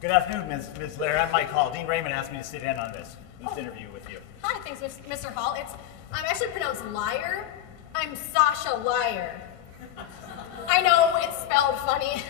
Good afternoon, Ms. Lair. I'm Mike Hall. Dean Raymond asked me to sit in on this interview with you. Hi, thanks, Mr. Hall. I'm actually pronounced liar. I'm Sasha Liar. I know it's spelled funny.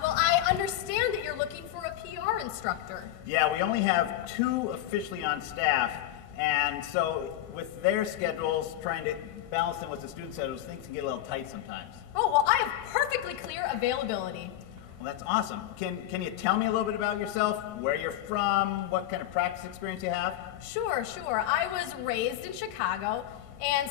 Well, I understand that you're looking for a PR instructor. Yeah, we only have 2 officially on staff, and so with their schedules, trying to balance them with the student schedules, things can get a little tight sometimes. Oh, well, I have perfectly clear availability. Well, that's awesome. Can you tell me a little bit about yourself, where you're from, what kind of practice experience you have? Sure. I was raised in Chicago and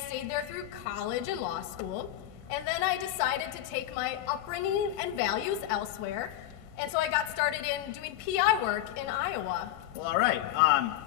stayed there through college and law school. And then I decided to take my upbringing and values elsewhere. And so I got started in doing PI work in Iowa. Well, all right.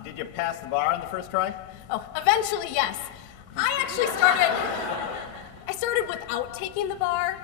Did you pass the bar on the first try? Oh, eventually, yes. I actually started without taking the bar.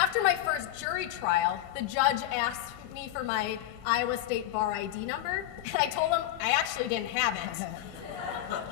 After my first jury trial, the judge asked me for my Iowa State bar ID number, and I told him I actually didn't have it.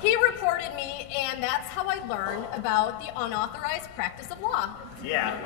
He reported me, and that's how I learned about the unauthorized practice of law. Yeah,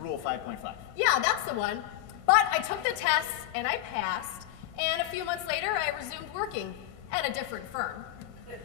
Rule 5.5. Yeah, that's the one. But I took the test, and I passed, and a few months later, I resumed working at a different firm.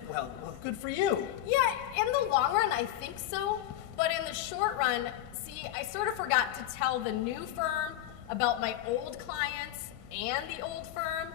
Well, good for you. Yeah, in the long run, I think so. But in the short run, see, I sort of forgot to tell the new firm about my old clients and the old firm.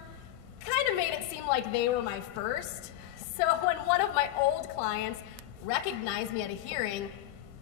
Kind of made it seem like they were my first. So when one of my old clients recognized me at a hearing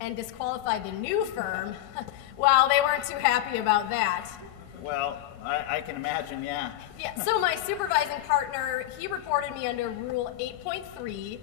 and disqualified the new firm, well, they weren't too happy about that. Well, I can imagine, yeah. Yeah, so my supervising partner, he reported me under Rule 8.3,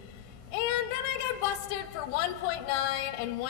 and then I got busted for 1.9 and 1.10.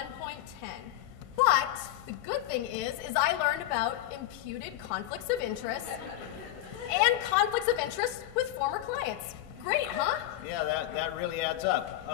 But the good thing is I learned about imputed conflicts of interest and conflicts of interest with former clients. Great, huh? Yeah, that really adds up.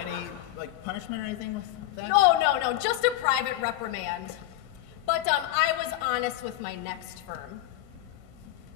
Any, punishment or anything with that? No, just a private reprimand. But I was honest with my next firm.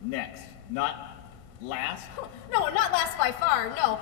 Next, not last? No, not last by far, no.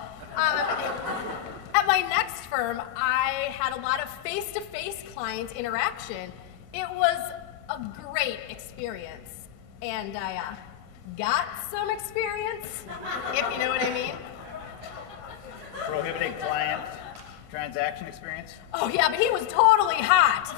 At my next firm, I had a lot of face-to-face client interaction. It was a great experience, and I got some experience, if you know what I mean. Prohibited client transaction experience? Oh yeah, but he was totally hot.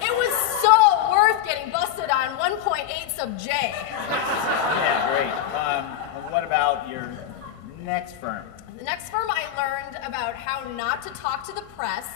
It was so worth getting busted on 1.8 sub J. Yeah, great. What about your next firm? The next firm, I learned about how not to talk to the press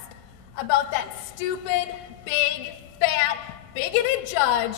about that stupid, big, fat, bigoted judge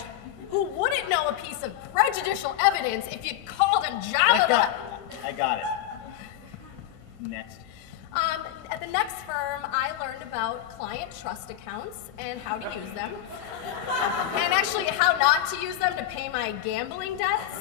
who wouldn't know a piece of prejudicial evidence if you called a job about... I got it. Next. At the next firm, I learned about client trust accounts and how to use them. And actually how not to use them to pay my gambling debts.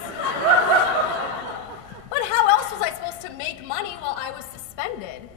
But how else was I supposed to make money while I was suspended?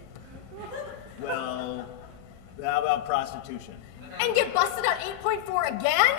Well, how about prostitution? And get busted on 8.4 again?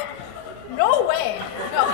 No way. No.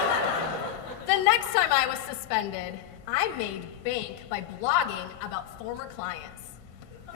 The next time I was suspended, I made bank by blogging about former clients.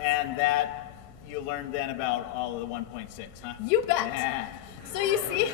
And that you learned then about all of the 1.6, huh? You bet. Yeah. So you see,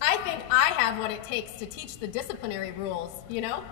I think I have what it takes to teach the disciplinary rules, you know?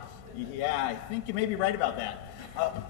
Yeah, I think you may be right about that.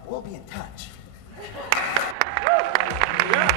We'll be in touch. Yeah.